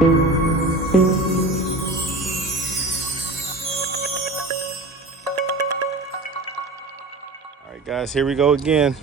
All right, guys, here we go again.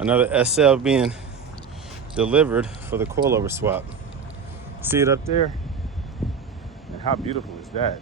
Another SL being delivered for the coilover swap. See it up there? And how beautiful is that?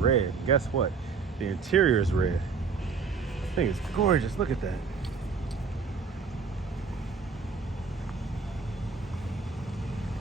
Red. Guess what? The interior is red. I think it's gorgeous. Look at that.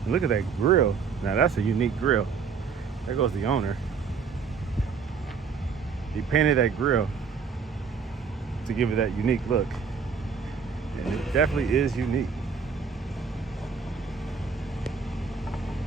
And look at that grill. Now that's a unique grill. There goes the owner. He painted that grill to give it that unique look. And it definitely is unique.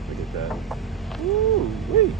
Look at that. Ooh-wee.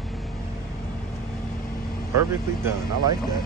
Perfectly done. I like that.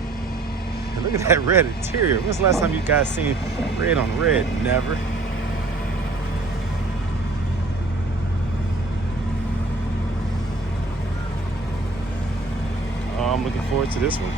And look at that red interior. When's the last time you guys seen red on red? Never. I'm looking forward to this one.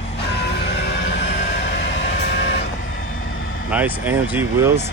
Nice AMG wheels.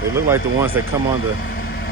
They look like the ones that come on the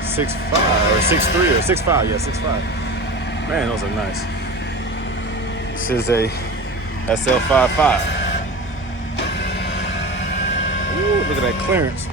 6.5 or 6.3 or 6.5. Yeah, 6.5. Man, those are nice. This is a SL55. Ooh, look at that clearance.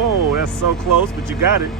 Oh, that's so close, but you got it.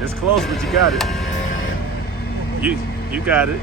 It's close, but you got it. You got it.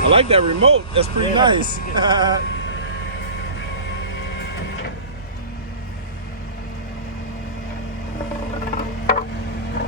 I like that remote. That's pretty nice.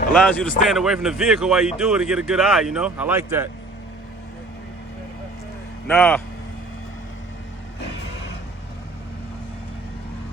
Allows you to stand away from the vehicle while you do it and get a good eye, you know? I like that. Nah.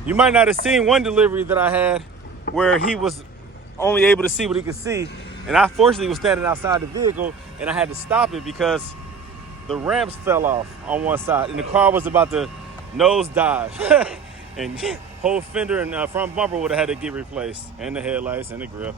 You might not have seen one delivery that I had where he was only able to see what he could see. And I fortunately was standing outside the vehicle and I had to stop it because the ramps fell off on one side and the car was about to nosedive. And whole fender and front bumper would have had to get replaced, and the headlights and the grill.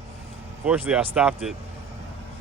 Fortunately, I stopped it.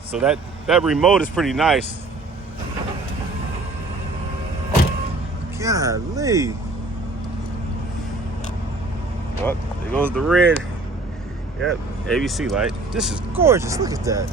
So that remote is pretty nice. Golly. Oh, there goes the red. Yep, ABC light. This is gorgeous. Look at that.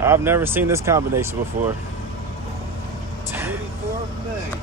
I've never seen this combination before. 84 made.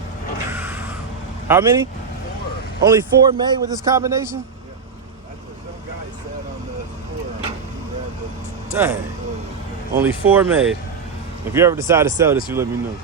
How many? 4. Only 4 made with this combination? Yeah. That's what some guy said on the forum. Dang. Only 4 made. If you ever decide to sell this, you let me know.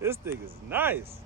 This thing is nice.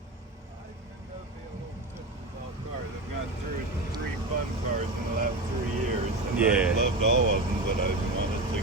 I think that'll be a little football cars. I've got through 3 fun cars in the last 3 years. And Yeah. I loved all of them, but I wanted to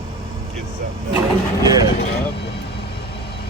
get something else. Yeah. Up.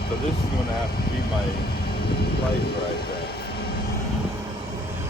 So this is going to have to be my life right there.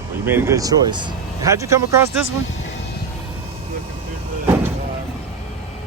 Well, you made a good choice. How'd you come across this one? Looking through the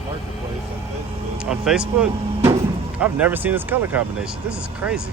marketplace on Facebook. On Facebook? I've never seen this color combination. This is crazy.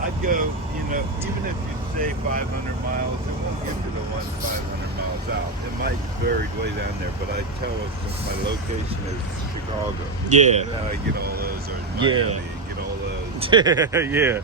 I'd go, you know, even if you say 500 miles, it won't get to the 500 miles out. It might vary way down there, but I tell it since my location is Chicago. Yeah. And then I get all those, or Yeah. Miami, get all those. Yeah. You know,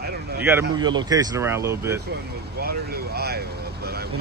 I don't know. You got to move your location around a little bit. This one was Waterloo, Iowa, but I was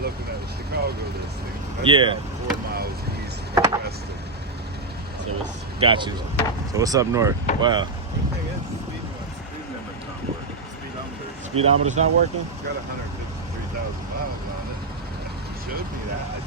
looking at Chicago this thing. That's Yeah. about 4 miles east or west of. So it's got you. So what's up north? Wow. The thing is, speed limit's not working. Speedometer's not working? It's got 153,000 miles on it. He showed me that. I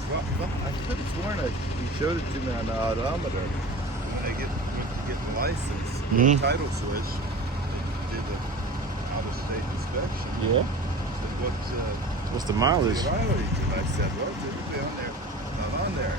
could have sworn he showed it to me on the odometer. When I went to get the license, the title switch, did the out-of-state inspection. Yeah. Said, What's the mileage? the mileage? And I said, well, typically on there, not on there.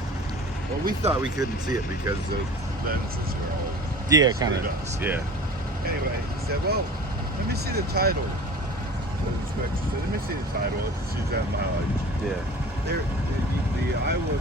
Well, we thought we couldn't see it because the lenses were all Yeah, kind of. screwed up. Yeah. Anyway, he said, well, let me see the title. The inspector said, let me see the title. She's got mileage. Yeah. The Iowa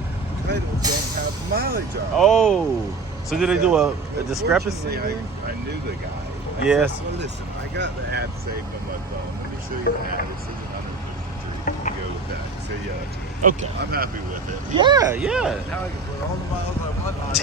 titles don't have mileage on. Oh. So did they do a discrepancy? Fortunately, I knew the guy. I Yes. said, well, listen, I got the ad saved on my phone. Let me show you the ad. It says 153. You go with that. So, yeah. Okay. I'm happy with it. Yeah, yeah. Now I can put all the miles I want on it.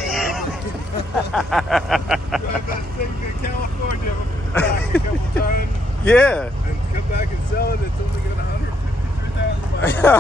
Drive that thing to California, back a couple times, Yeah. and come back and sell it. It's only got 153,000 miles. No,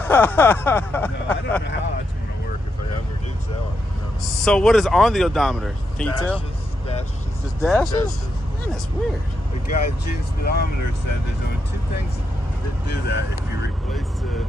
I don't know how that's going to work if I ever do sell it. No. So what is on the odometer? Can you tell? Dashes. Just dashes? Man, that's weird. The guy that changed the speedometer said there's only two things that do that. If you replace the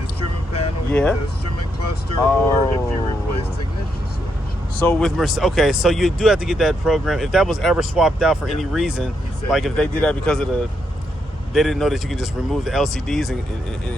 instrument panel with the instrument cluster, or if you replace the ignition switch. So with Mercedes, okay, so you do have to get that program. If that was ever swapped out for any reason, like if they did that because of they didn't know that you can just remove the LCDs and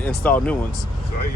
install new ones,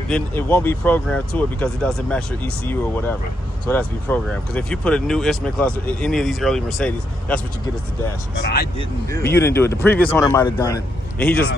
then it won't be programmed to it because it doesn't match your ECU or whatever. So it has to be programmed. Because if you put a new instrument cluster in any of these early Mercedes, that's what you get is the dashes. But I didn't do it. But you didn't do it. The previous owner might have done it, and he just.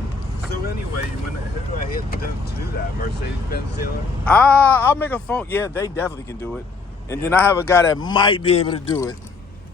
So anyway, who do I hit to do that? Mercedes-Benz dealer? I'll make a phone. Yeah, they definitely can do it. And then I have a guy that might be able to do it.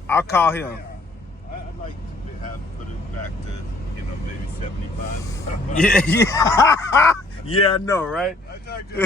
I'll call him. Yeah. I'd like to put it back to, maybe 75. Yeah. Yeah, I know, right? I talked to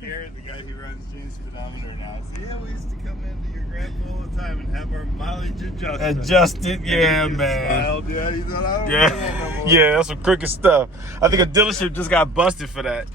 Garrett, the guy who runs James Speedometer now. I said, yeah, we used to come into your grandpa all the time and have our mileage adjusted. Adjusted, yeah, man. Smiled, yeah, he said, I don't Yeah, do that no more. yeah, that's some crooked stuff. I think a dealership just got busted for that,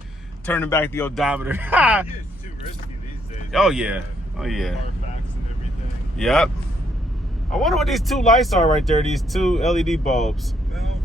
turning back the odometer. It's too risky these days. Oh yeah, oh yeah. Carfax and everything. Yep. I wonder what these two lights are right there. These two LED bulbs. Well,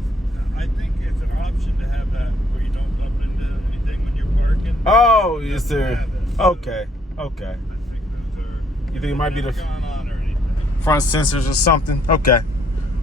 I think it's an option to have that where you don't bump into anything when you're parking. Oh, yes, sir. Okay, okay. I think those are. You think it might be the Gone on or anything. front sensors or something? Okay.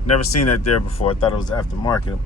Never seen that there before. I thought it was aftermarket.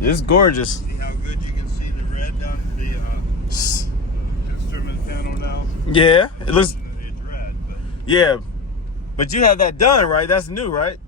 It's gorgeous. See how good you can see the red down to the instrument panel now? Yeah, it looks. It's red, but Yeah, but you have that done, right? That's new, right?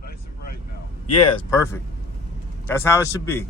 nice and bright now. Yeah, it's perfect. That's how it should be.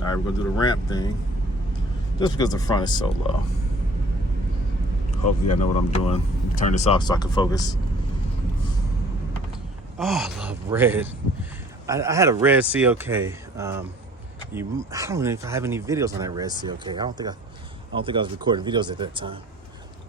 All right, we're gonna do the ramp thing. Just because the front is so low. Hopefully I know what I'm doing. Turn this off so I can focus. Oh, I love red. I had a red COK. I don't know if I have any videos on that red COK. I don't think I was recording videos at that time.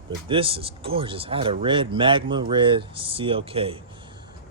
But this is gorgeous. I had a red Magma red COK.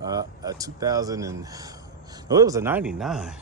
A 2000 and no, it was a 99.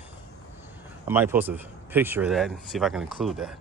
I might post a picture of that and see if I can include that.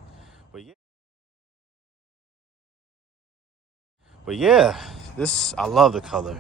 But yeah, this, I love the color.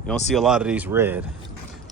You don't see a lot of these red.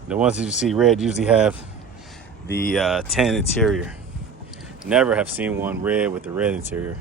The ones that you see red usually have the tan interior. Never have seen one red with the red interior.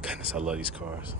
Goodness, I love these cars.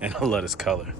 And I love this color.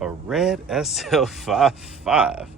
A red SL55.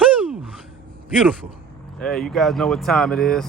Whoo! Beautiful. Hey, you guys know what time it is.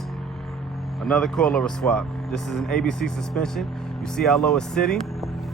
Another coilover swap. This is an ABC suspension. You see how low it's sitting?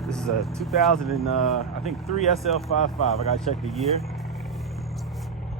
This is a 2003 SL55. I gotta check the year.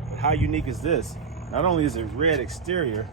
But how unique is this? Not only is it red exterior,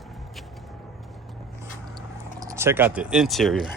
check out the interior.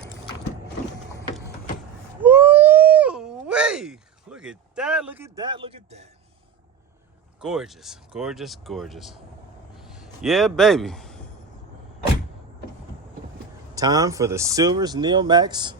Woo-wee! Look at that, look at that, look at that. Gorgeous, gorgeous, gorgeous. Yeah, baby. Time for the Silver's Neomax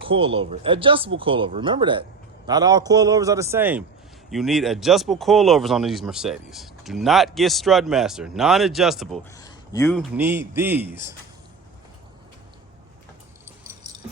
coilover. Adjustable coilover. Remember that. Not all coilovers are the same. You need adjustable coilovers on these Mercedes. Do not get Strutmaster. Non-adjustable. You need these.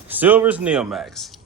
Silver's Neomax.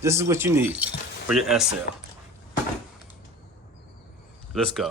This is what you need for your SL. Let's go.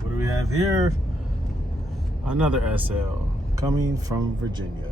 What do we have here? Another SL coming from Virginia.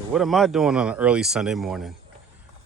What am I doing on an early Sunday morning?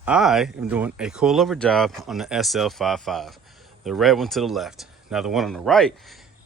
I am doing a coilover job on the SL55, the red one to the left. Now the one on the right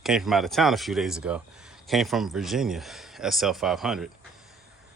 came from out of town a few days ago, came from Virginia, SL500.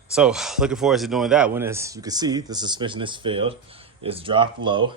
So looking forward to doing that one. As you can see, the suspension has failed. It's dropped low,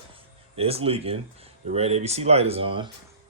it's leaking, the red ABC light is on,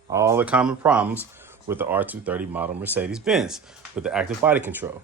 all the common problems with the R230 model Mercedes-Benz with the active body control.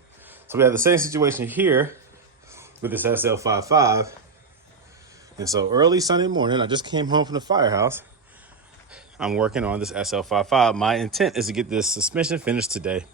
So we have the same situation here with this SL55. And so early Sunday morning, I just came home from the firehouse. I'm working on this SL55. My intent is to get this suspension finished today.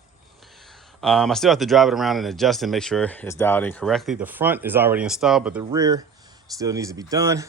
I still have to drive it around and adjust and make sure it's dialed in correctly. The front is already installed, but the rear still needs to be done.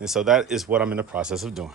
And so that is what I'm in the process of doing.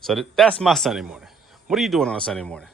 So that's my Sunday morning. What are you doing on a Sunday morning?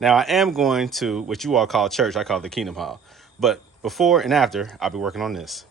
Now, I am going to what you all call church. I call it the Kingdom Hall. But before and after, I'll be working on this.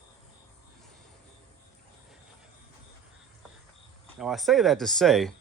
Now, I say that to say,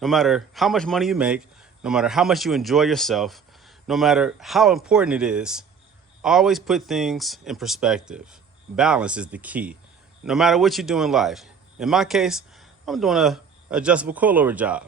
no matter how much money you make, no matter how much you enjoy yourself, no matter how important it is, always put things in perspective. Balance is the key. No matter what you do in life. In my case, I'm doing a adjustable coilover job.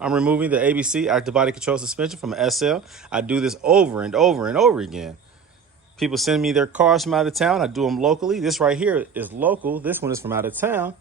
I'm removing the ABC active body control suspension from an SL. I do this over and over and over again. People send me their cars from out of town. I do them locally. This right here is local. This one is from out of town.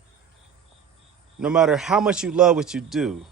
No matter how much you love what you do,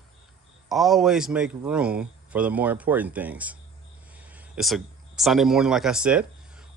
always make room for the more important things. It's a Sunday morning, like I said.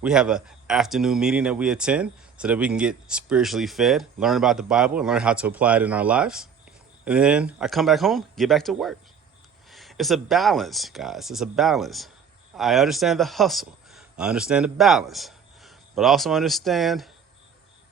We have an afternoon meeting that we attend so that we can get spiritually fed, learn about the Bible, and learn how to apply it in our lives. And then I come back home, get back to work. It's a balance, guys. It's a balance. I understand the hustle. I understand the balance. But also understand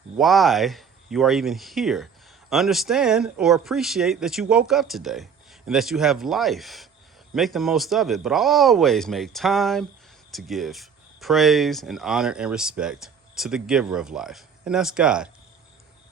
why you are even here. Understand or appreciate that you woke up today and that you have life. Make the most of it, but always make time to give praise and honor and respect to the giver of life, and that's God.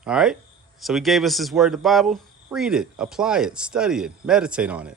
All right? So he gave us his word, the Bible. Read it, apply it, study it, meditate on it,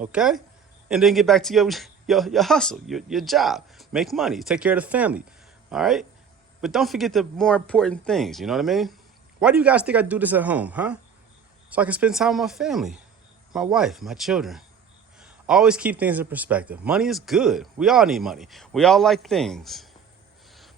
okay? And then get back to your hustle, your job. Make money, take care of the family, all right? But don't forget the more important things, you know what I mean? Why do you guys think I do this at home, huh? So I can spend time with my family, my wife, my children. Always keep things in perspective. Money is good. We all need money. We all like things.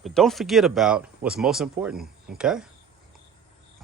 But don't forget about what's most important, okay?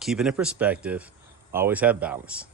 Keep it in perspective. Always have balance.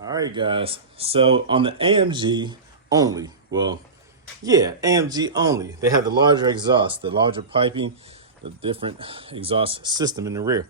All right, guys. So on the AMG only, AMG only. They have the larger exhaust, the larger piping, the different exhaust system in the rear.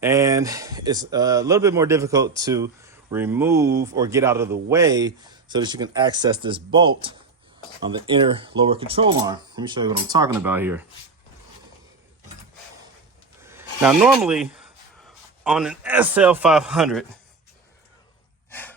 And it's a little bit more difficult to remove or get out of the way so that you can access this bolt on the inner lower control arm. Let me show you what I'm talking about here. Now, normally on an SL500,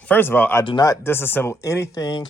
first of all, I do not disassemble anything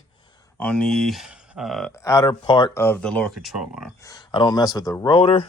on the outer part of the lower control arm. I don't mess with the rotor,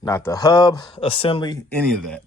not the hub assembly, any of that.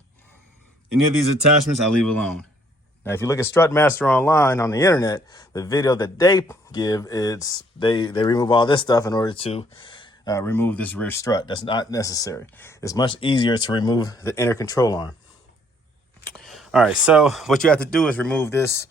Any of these attachments, I leave alone. Now, if you look at Strutmaster online on the internet, the video that they give is they remove all this stuff in order to remove this rear strut. That's not necessary. It's much easier to remove the inner control arm. All right, so what you have to do is remove this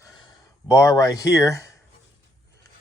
bar right here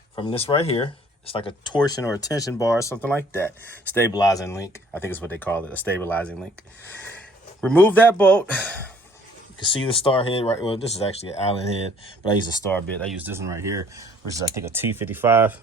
from this right here. It's like a torsion or a tension bar, something like that. Stabilizing link, I think is what they call it, a stabilizing link. Remove that bolt. You can see the star head right. Well, this is actually an Allen head, but I use a star bit. I use this one right here, which is I think a T55.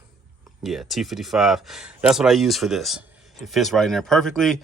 Yeah, T55. That's what I use for this. It fits right in there perfectly.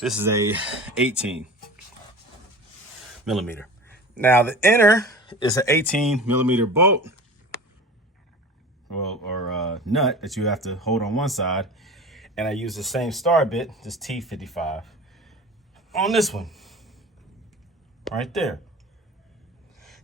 This is a 18 millimeter. Now the inner is an 18 millimeter bolt, or nut that you have to hold on one side, and I use the same star bit, this T55, on this one. Right there.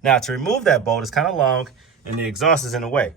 Now, to remove that bolt, it's kind of long and the exhaust is in the way.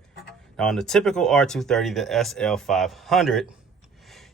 Now, on the typical R230, the SL500,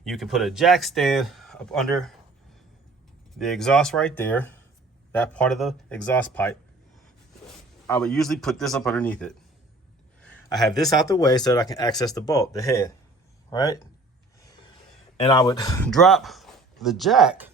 you can put a jack stand up under the exhaust right there, that part of the exhaust pipe. I would usually put this up underneath it. I have this out the way so that I can access the bolt, the head, right? And I would drop the jack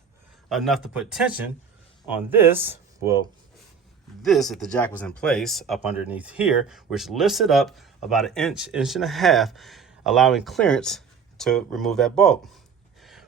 enough to put tension on this. Well, this, if the jack was in place, up underneath here, which lifts it up about an inch and a half, allowing clearance to remove that bolt.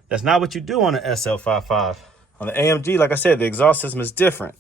That's not what you do on an SL55. On the AMG, like I said, the exhaust system is different.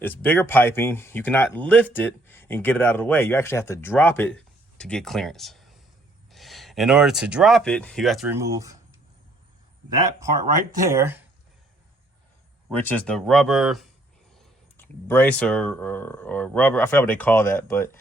It's bigger piping. You cannot lift it and get it out of the way. You actually have to drop it to get clearance. In order to drop it, you have to remove that part right there, which is the rubber brace or rubber. I forgot what they call that, but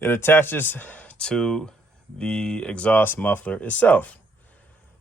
it attaches to the exhaust muffler itself.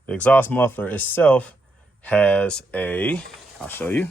The exhaust muffler itself has I'll show you.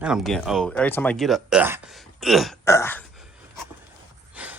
Man, I'm getting old. Every time I get up.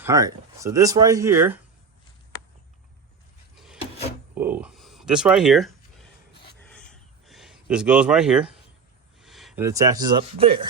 All right, so this right here. Whoa, this right here. This goes right here and it attaches up there.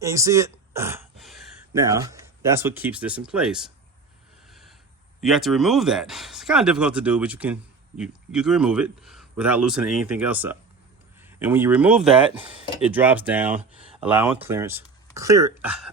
And you see it? Now, that's what keeps this in place. You have to remove that. It's kind of difficult to do, but you can remove it without loosening anything else up. And when you remove that, it drops down, allowing clearance.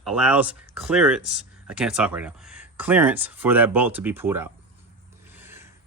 Allows clearance. I can't talk right now. Clearance for that bolt to be pulled out.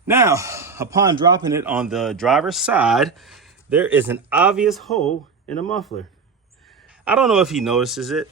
Now, upon dropping it on the driver's side, there is an obvious hole in the muffler. I don't know if he notices it,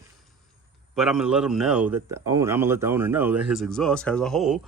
but I'm gonna let him know that I'm gonna let the owner know that his exhaust has a hole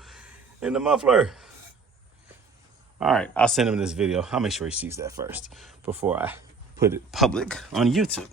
in the muffler. All right, I'll send him this video. I'll make sure he sees that first before I put it public on YouTube.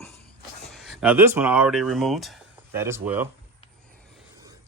Now this one I already removed that as well.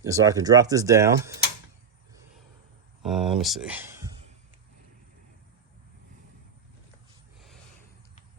And so I can drop this down. Let me see.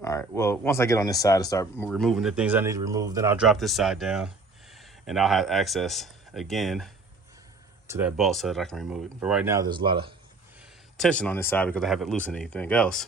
All right, well, once I get on this side and start removing the things I need to remove, then I'll drop this side down and I'll have access again to that bolt so that I can remove it. But right now there's a lot of tension on this side because I haven't loosened anything else,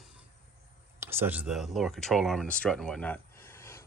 such as the lower control arm and the strut and whatnot.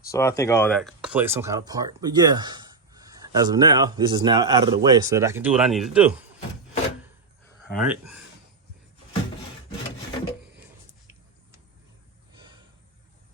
So I think all of that plays some kind of part. But yeah, as of now, this is now out of the way so that I can do what I need to do. All right.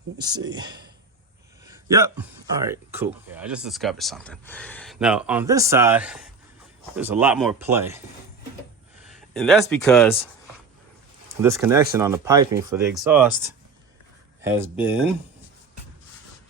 Let me see. Yep. All right, cool. Yeah, I just discovered something. Now, on this side, there's a lot more play. And that's because this connection on the piping for the exhaust has been,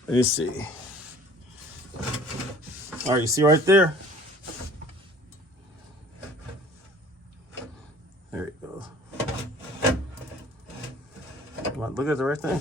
let me see. All right, you see right there? There it goes. Come on, look at the right thing.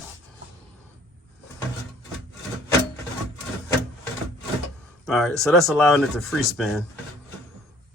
All right, so that's allowing it to free spin.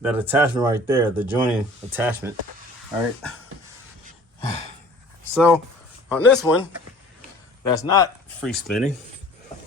That attachment right there, the joining attachment. All right. So on this one, that's not free spinning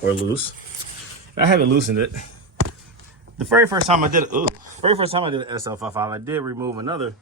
or loose. I haven't loosened it. The very first time I did it, an SL55, I did remove another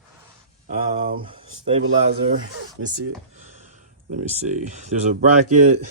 stabilizer. Let me see it. Let me see. There's a bracket.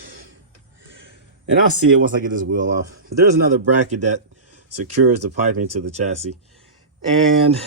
And I'll see it once I get this wheel off. But there's another bracket that secures the piping to the chassis. And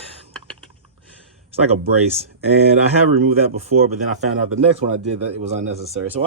it's like a brace. And I have removed that before, but then I found out the next one I did that it was unnecessary. So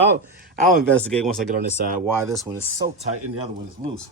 I'll investigate once I get on this side why this one is so tight and the other one is loose.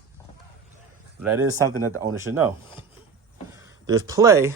That is something that the owner should know. There's play,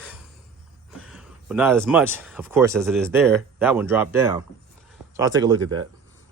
but not as much, of course, as it is there. That one dropped down. So I'll take a look at that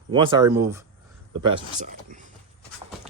once I remove the passenger side.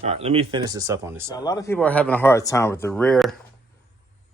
All right, let me finish this up on this side. Now, a lot of people are having a hard time with the rear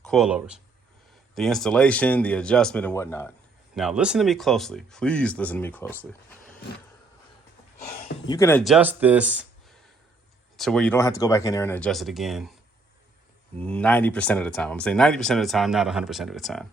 coilovers, the installation, the adjustment, and whatnot. Now, listen to me closely. Please listen to me closely. You can adjust this to where you don't have to go back in there and adjust it again 90% of the time. I'm saying 90% of the time, not 100% of the time.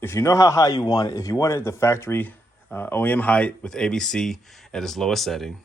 If you know how high you want it, if you wanted the factory OEM height with ABC at its lowest setting,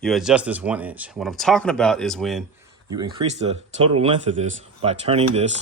you adjust this 1 inch. What I'm talking about is when you increase the total length of this by turning this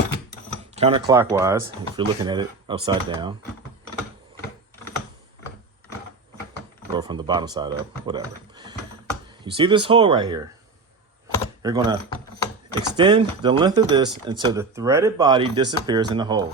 counterclockwise, if you're looking at it upside down, or from the bottom side up, whatever. You see this hole right here? You're gonna extend the length of this until the threaded body disappears in the hole.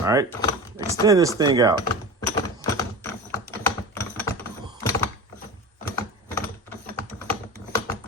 All right, extend this thing out.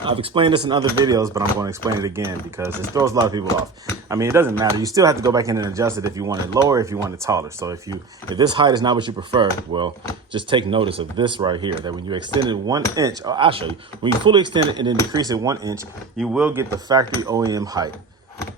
I've explained this in other videos, but I'm going to explain it again because it throws a lot of people off. I mean, it doesn't matter. You still have to go back in and adjust it if you want it lower, if you want it taller. So if this height is not what you prefer, well, just take notice of this right here, that when you extend it 1 inch, I'll show you. When you fully extend it and then decrease it 1 inch, you will get the factory OEM height.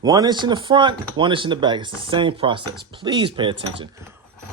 1 inch in the front, 1 inch in the back. It's the same process. Please pay attention.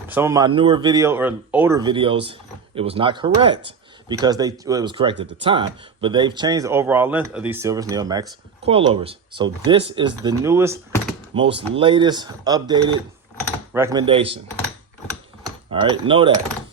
Some of my newer video or older videos, it was not correct because it was correct at the time, but they've changed the overall length of these Silvers Neomax coilovers. So this is the newest, most latest, updated recommendation. All right, know that.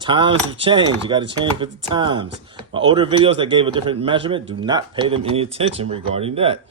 Times have changed. You got to change with the times. My older videos that gave a different measurement, do not pay them any attention regarding that.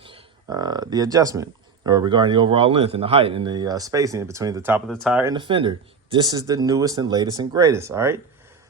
The adjustment, or regarding the overall length and the height and the spacing between the top of the tire and the fender. This is the newest and latest and greatest, all right?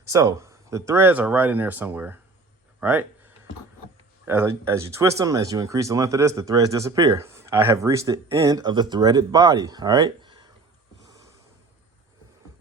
So the threads are right in there somewhere, right? As you twist them, as you increase the length of this, the threads disappear. I have reached the end of the threaded body, all right?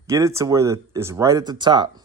Get it to where it's right at the top.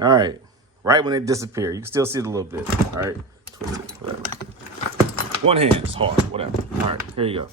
All right, right when it disappears. You can still see it a little bit, all right? Twist it, whatever. One hand, it's hard, whatever. All right, here you go.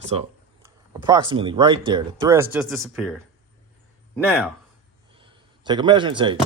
So approximately right there, the threads just disappeared. Now, take a measuring tape.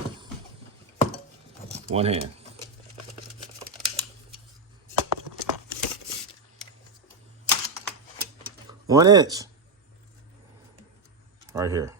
One hand. One inch. Right here.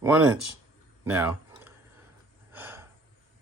1 inch. Now,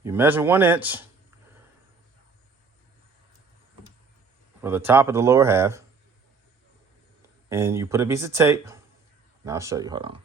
you measure 1 inch for the top of the lower half, and you put a piece of tape. Now I'll show you, hold on.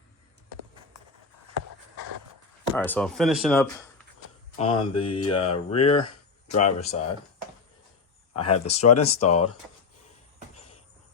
All right, so I'm finishing up on the rear driver's side. I have the strut installed.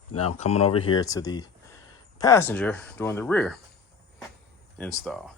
Now I'm coming over here to the passenger doing the rear install.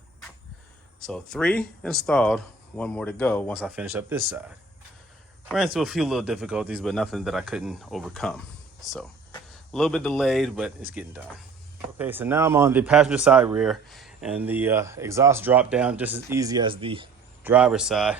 So 3 installed, 1 more to go once I finish up this side. Ran into a few little difficulties, but nothing that I couldn't overcome. So a little bit delayed, but it's getting done. Okay, so now I'm on the passenger side rear, and the exhaust dropped down just as easy as the driver's side.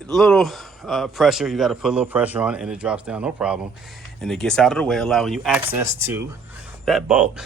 Little pressure, you got to put a little pressure on it, and it drops down, no problem. And it gets out of the way, allowing you access to that bolt.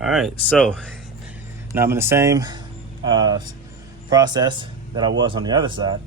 All right, so now I'm in the same process that I was on the other side,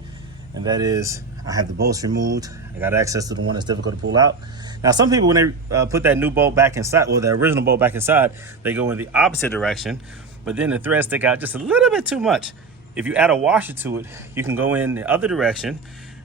and that is I have the bolts removed. I got access to the one that's difficult to pull out. Now, some people, when they put that new bolt back inside, or the original bolt back inside, they go in the opposite direction, but then the threads stick out just a little bit too much. If you add a washer to it, you can go in the other direction,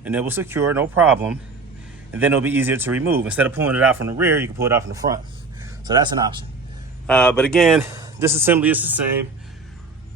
and it will secure, no problem, and then it'll be easier to remove. Instead of pulling it out from the rear, you can pull it out from the front. So that's an option. But again, this assembly is the same.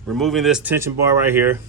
Removing this tension bar right here,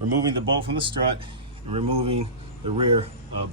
removing the bolt from the strut, and removing the rear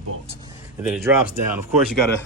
bolt. And then it drops down. Of course, you gotta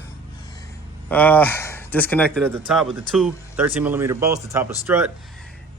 disconnect it at the top with the two 13mm bolts, the top of the strut,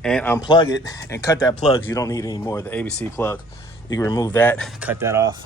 and unplug it and cut that plug because you don't need any more of the ABC plug. You can remove that, cut that off,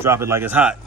drop it like it's hot.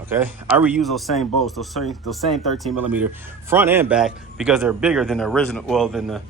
Okay, I reuse those same bolts, those same 13mm front and back because they're bigger than the original, well, than the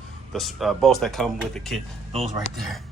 bolts that come with the kit. Those right there.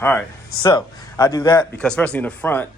All right, so I do that because especially in the front,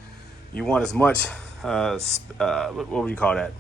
you want as much, what would you call that?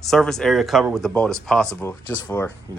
Surface area covered with the bolt as possible, just for, you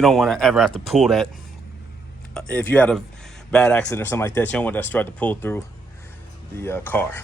don't want to ever have to pull that. If you had a bad accident or something like that, you don't want that strut to pull through the car.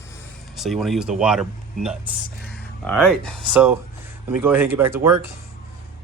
So you want to use the water nuts. All right, so let me go ahead and get back to work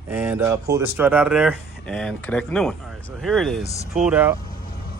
and pull this strut out of there and connect the new one. All right, so here it is, pulled out.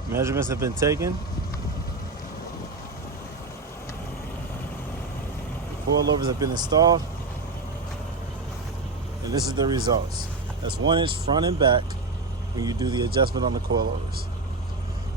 Measurements have been taken. Coilovers have been installed, and this is the results. That's 1 inch front and back when you do the adjustment on the coilovers.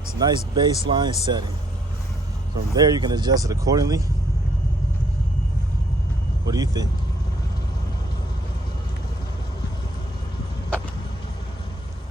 It's a nice baseline setting. From there, you can adjust it accordingly. What do you think?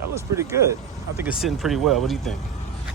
That looks pretty good. I think it's sitting pretty well. What do you think?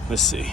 Let's see.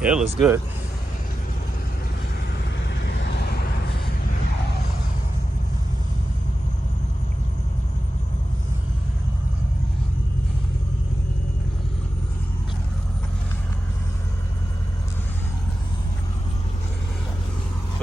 Yeah, it looks good.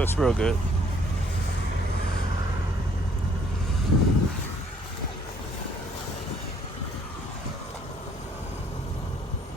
Looks real good.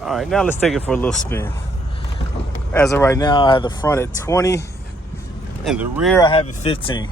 All right, now let's take it for a little spin. As of right now, I have the front at 20 and the rear I have at 15.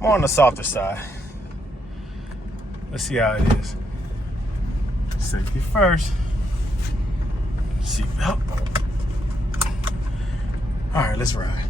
More on the softer side. Let's see how it is. Safety first. Seatbelt. All right, let's ride.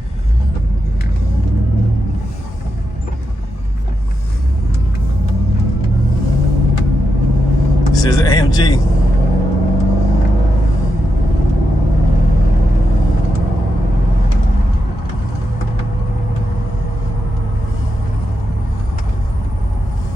This is an AMG.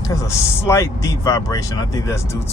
There's a slight deep vibration. I think that's due to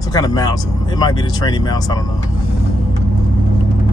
some kind of mounts. It might be the training mounts, I don't know.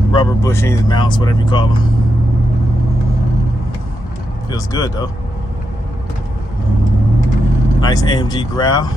Rubber bushing mounts, whatever you call them. Feels good though. Nice AMG growl.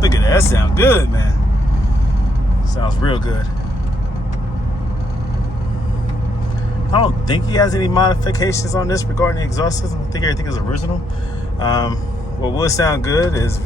Look at that, that sounds good, man. Sounds real good. I don't think he has any modifications on this regarding the exhaust system. I think everything is original. What would sound good is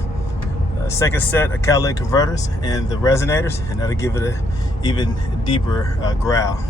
a second set of catalytic converters and the resonators, and that'll give it an even deeper growl.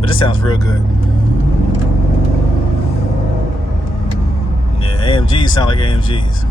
But this sounds real good. Yeah, AMGs sound like AMGs.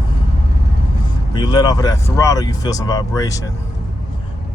When you let off of that throttle, you feel some vibration.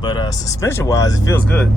But suspension-wise, it feels good.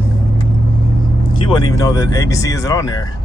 You wouldn't even know that ABC isn't on there.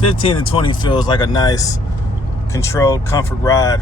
$15 and $20 feels like a nice, controlled, comfort ride.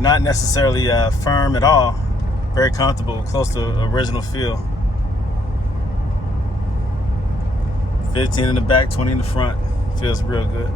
Not necessarily firm at all. Very comfortable, close to original feel. 15 in the back, 20 in the front. Feels real good.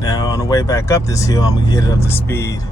Now on the way back up this hill, I'm gonna get it up to speed.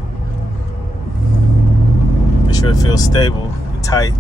Make sure it feels stable and tight.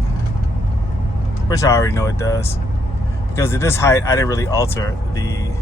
Which I already know it does. Because at this height, I didn't really alter the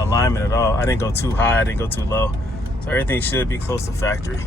alignment at all. I didn't go too high, I didn't go too low. So everything should be close to factory.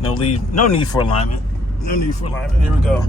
No need for alignment. No need for alignment. Here we go.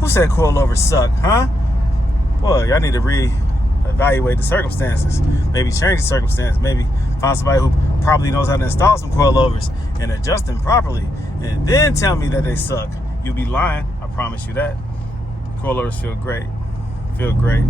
Who said coilovers suck, huh? Well, y'all need to reevaluate the circumstances. Maybe change the circumstance. Maybe find somebody who probably knows how to install some coilovers and adjust them properly. And then tell me that they suck. You'll be lying. I promise you that. Coilovers feel great. Feel great.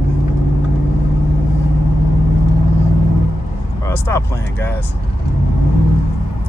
Bro, stop playing, guys.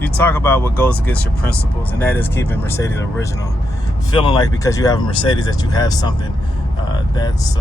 You talk about what goes against your principles, and that is keeping Mercedes original. Feeling like because you have a Mercedes that you have something that's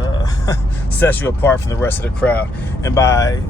sets you apart from the rest of the crowd. And by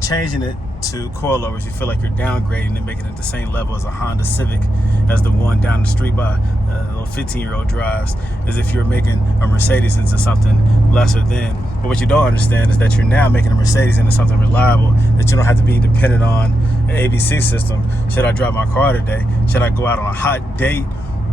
changing it to coilovers, you feel like you're downgrading and making it the same level as a Honda Civic, as the one down the street by a little 15-year-old drives, as if you're making a Mercedes into something lesser than. But what you don't understand is that you're now making a Mercedes into something reliable, that you don't have to be dependent on an ABC system. Should I drive my car today? Should I go out on a hot date?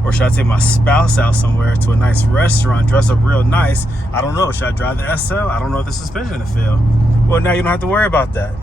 Or should I take my spouse out somewhere to a nice restaurant, dress up real nice? I don't know. Should I drive the SL? I don't know if the suspension will fail. Well, now you don't have to worry about that.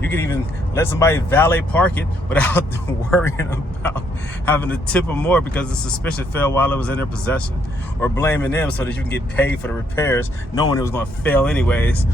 You can even let somebody valet park it without worrying about having to tip them more because the suspension failed while it was in their possession, or blaming them so that you can get paid for the repairs, knowing it was going to fail anyways.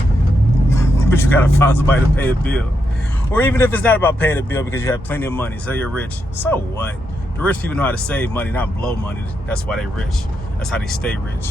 But you got to find somebody to pay the bill. Or even if it's not about paying the bill because you have plenty of money, say you're rich, so what? The rich people know how to save money, not blow money. That's why they're rich. That's how they stay rich.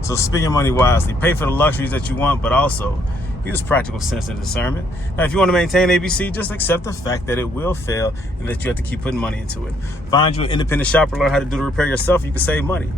So spend your money wisely. Pay for the luxuries that you want, but also Use practical sense and discernment. Now, if you want to maintain ABC, just accept the fact that it will fail and that you have to keep putting money into it. Find you an independent shop or learn how to do the repair yourself. You can save money.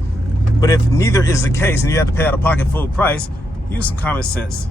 But if neither is the case and you have to pay out of pocket full price, use some common sense.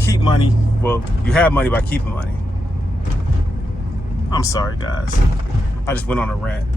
Keep money. Well, you have money by keeping money. I'm sorry, guys. I just went on a rant.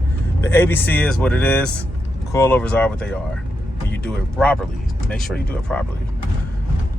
The ABC is what it is. Coilovers are what they are. When you do it properly, make sure you do it properly.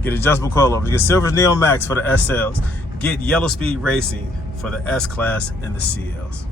Get adjustable coilovers. Get Silver's Neomax for the SLs. Get Yellow Speed Racing for the S-Class and the CLs.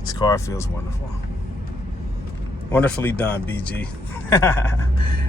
This car feels wonderful. Wonderfully done, BG.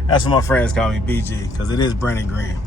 That's what my friends call me, BG, because it is Brandon Green,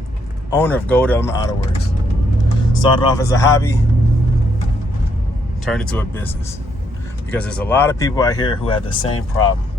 owner of Gold Element Autoworks. Started off as a hobby, turned into a business. Because there's a lot of people out here who have the same problem.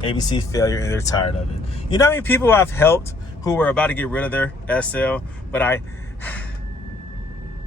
ABC failure, and they're tired of it. You know how many people I've helped who were about to get rid of their SL, but I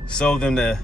sold them the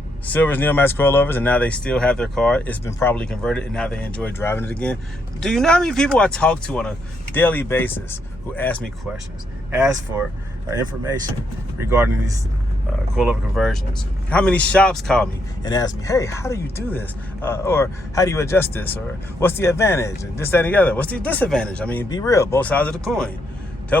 Silver's Neomax Coilovers, and now they still have their car. It's been properly converted, and now they enjoy driving it again. Do you know how many people I talk to on a daily basis who ask me questions, ask for information regarding these coilover conversions? How many shops call me and ask me, hey, how do you do this? Or how do you adjust this? Or what's the advantage? And this, that, and the other. What's the disadvantage? I mean, be real, both sides of the coin. Tell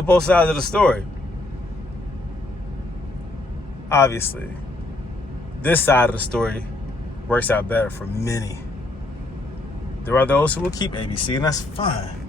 both sides of the story. Obviously, this side of the story works out better for many. There are those who will keep ABC, and that's fine.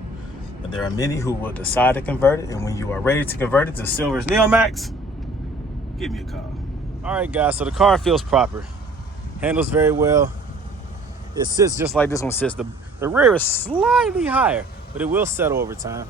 But there are many who will decide to convert it, and when you are ready to convert it to Silver's Neomax, give me a call. All right, guys, so the car feels proper. Handles very well. It sits just like this one sits. The rear is slightly higher, but it will settle over time.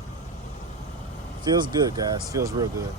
Feels good, guys. Feels real good.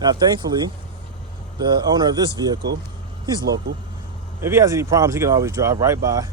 Now, thankfully, the owner of this vehicle, he's local. If he has any problems, he can always drive right by,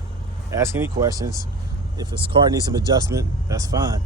ask any questions. If his car needs some adjustment, that's fine.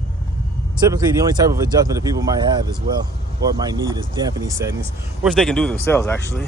Typically, the only type of adjustment that people might have as well, or might need, is dampening settings, which they can do themselves, actually.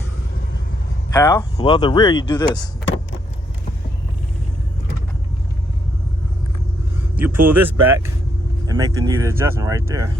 How? Well, the rear, you do this. You pull this back and make the needed adjustment right there.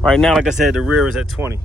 Right now, like I said, the rear is at 20.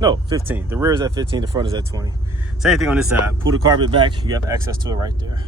No, 15. The rear is at 15, the front is at 20. Same thing on this side. Pull the carpet back, you have access to it right there.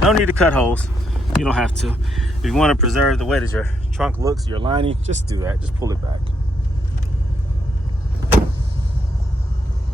No need to cut holes. You don't have to. If you want to preserve the way that your trunk looks, your lining, just do that. Just pull it back.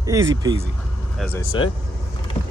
Easy peasy, as they say.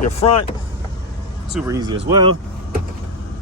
Your front, super easy as well.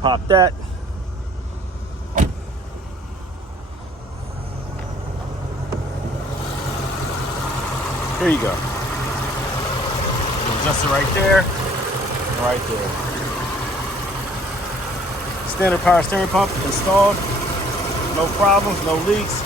Pop that. There you go. You adjust it right there and right there. Standard power steering pump installed. No problems, no leaks.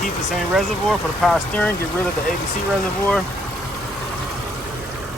Keep the same reservoir for the power steering. Get rid of the ABC reservoir.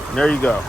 And there you go.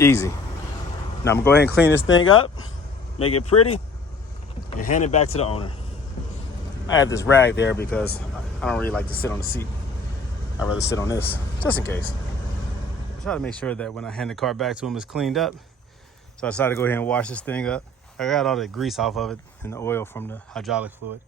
Easy. Now I'm gonna go ahead and clean this thing up, make it pretty, and hand it back to the owner. I have this rag there because I don't really like to sit on the seat. I'd rather sit on this, just in case. I try to make sure that when I hand the car back to him, it's cleaned up. So I decided to go ahead and wash this thing up. I got all the grease off of it and the oil from the hydraulic fluid.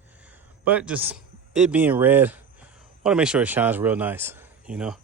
But just it being red, I want to make sure it shines real nice, you know,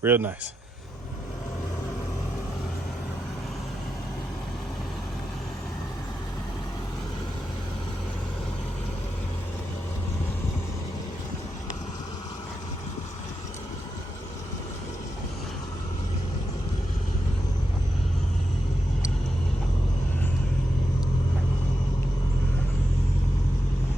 real nice.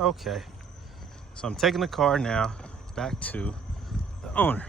Okay, so I'm taking the car now back to the owner.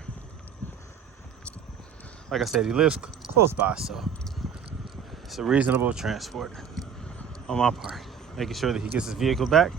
Like I said, he lives close by, so it's a reasonable transport on my part. Making sure that he gets his vehicle back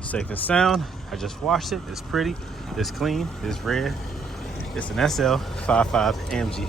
safe and sound. I just washed it. It's pretty, it's clean, it's red. It's an SL55 AMG.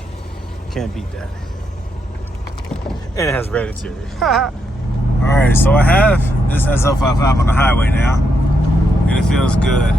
Can't beat that. And it has red interior. All right, so I have this SL55 on the highway now, and it feels good.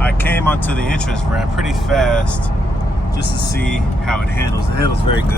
I came onto the entrance ramp pretty fast just to see how it handles. It handles very good.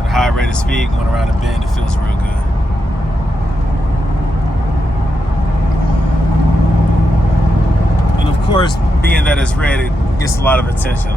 At a high rate of speed going around a bend, it feels real good. And of course, being that it's red, it gets a lot of attention.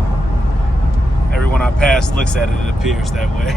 Everyone I pass looks at it, it appears that way.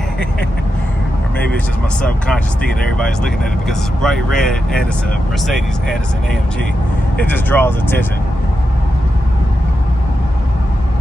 Or maybe it's just my subconscious thinking everybody's looking at it because it's bright red and it's a Mercedes and it's an AMG. It just draws attention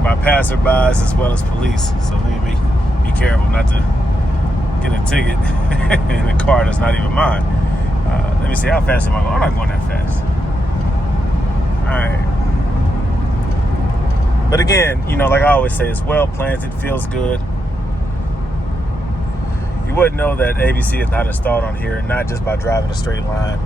by passerbys as well as police. So let me be careful not to get a ticket in a car that's not even mine. Let me see, how fast am I going? I'm not going that fast. All right. But again, you know, like I always say, it's well planted, feels good. You wouldn't know that ABC is not installed on here, not just by driving a straight line.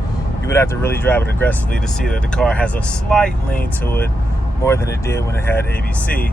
You would have to really drive it aggressively to see that the car has a slight lean to it, more than it did when it had ABC,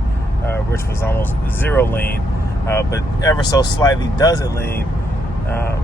which was almost zero lean, but ever so slightly doesn't lean.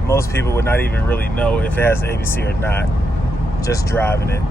Most people would not even really know if it has ABC or not, just driving it.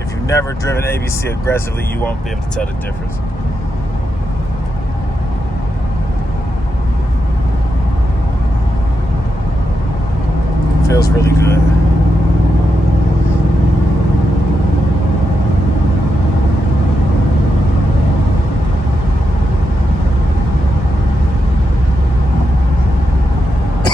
If you've never driven ABC aggressively, you won't be able to tell the difference. Feels really good.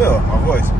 Oh, my voice.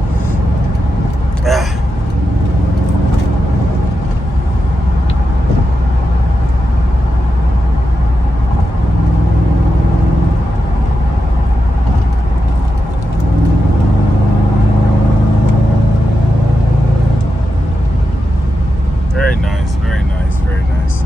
Very nice, very nice, very nice.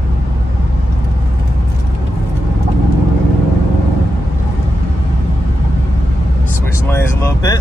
Switch lanes a little bit.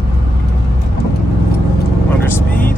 Under speed.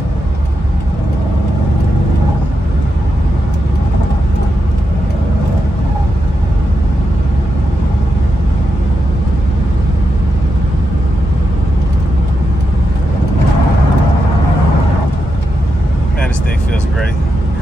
Man, this thing feels great.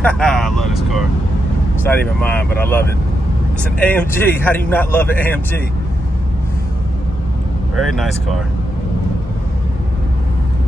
I love this car. It's not even mine, but I love it. It's an AMG. How do you not love an AMG? Very nice car.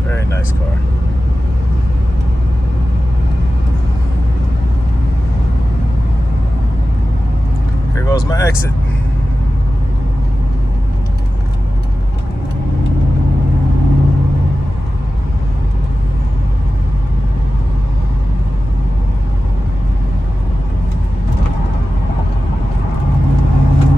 Very nice car. Here goes my exit.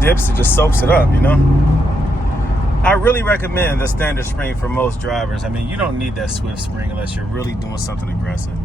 Dips, it just soaks it up, you know. I really recommend the standard spring for most drivers. I mean, you don't need that swift spring unless you're really doing something aggressive.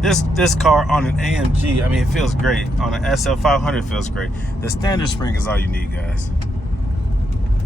This car on an AMG, I mean, it feels great. On an SL500, it feels great. The standard spring is all you need, guys.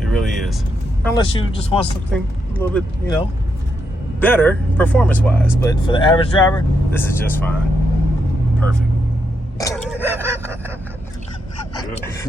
It really is. Unless you just want something a little bit, you know, better performance-wise. But for the average driver, this is just fine. Perfect.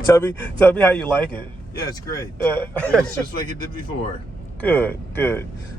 Tell me how you like it. Yeah, it's great. It's just like it did before. Good.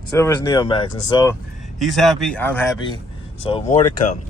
Silver's Neomax, and so he's happy, I'm happy. So more to come.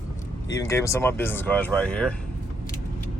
Even gave him some of my business cards right here.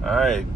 All right,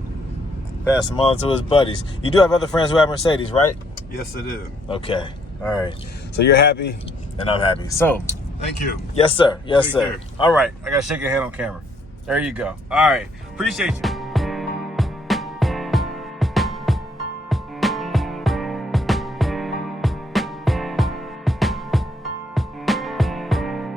pass them on to his buddies. You do have other friends who have Mercedes, right? Yes, I do. Okay. All right. So you're happy, and I'm happy. So. Thank you. Yes, sir. Yes, Take sir. care. All right. I gotta shake your hand on camera. There you go. All right. Appreciate you.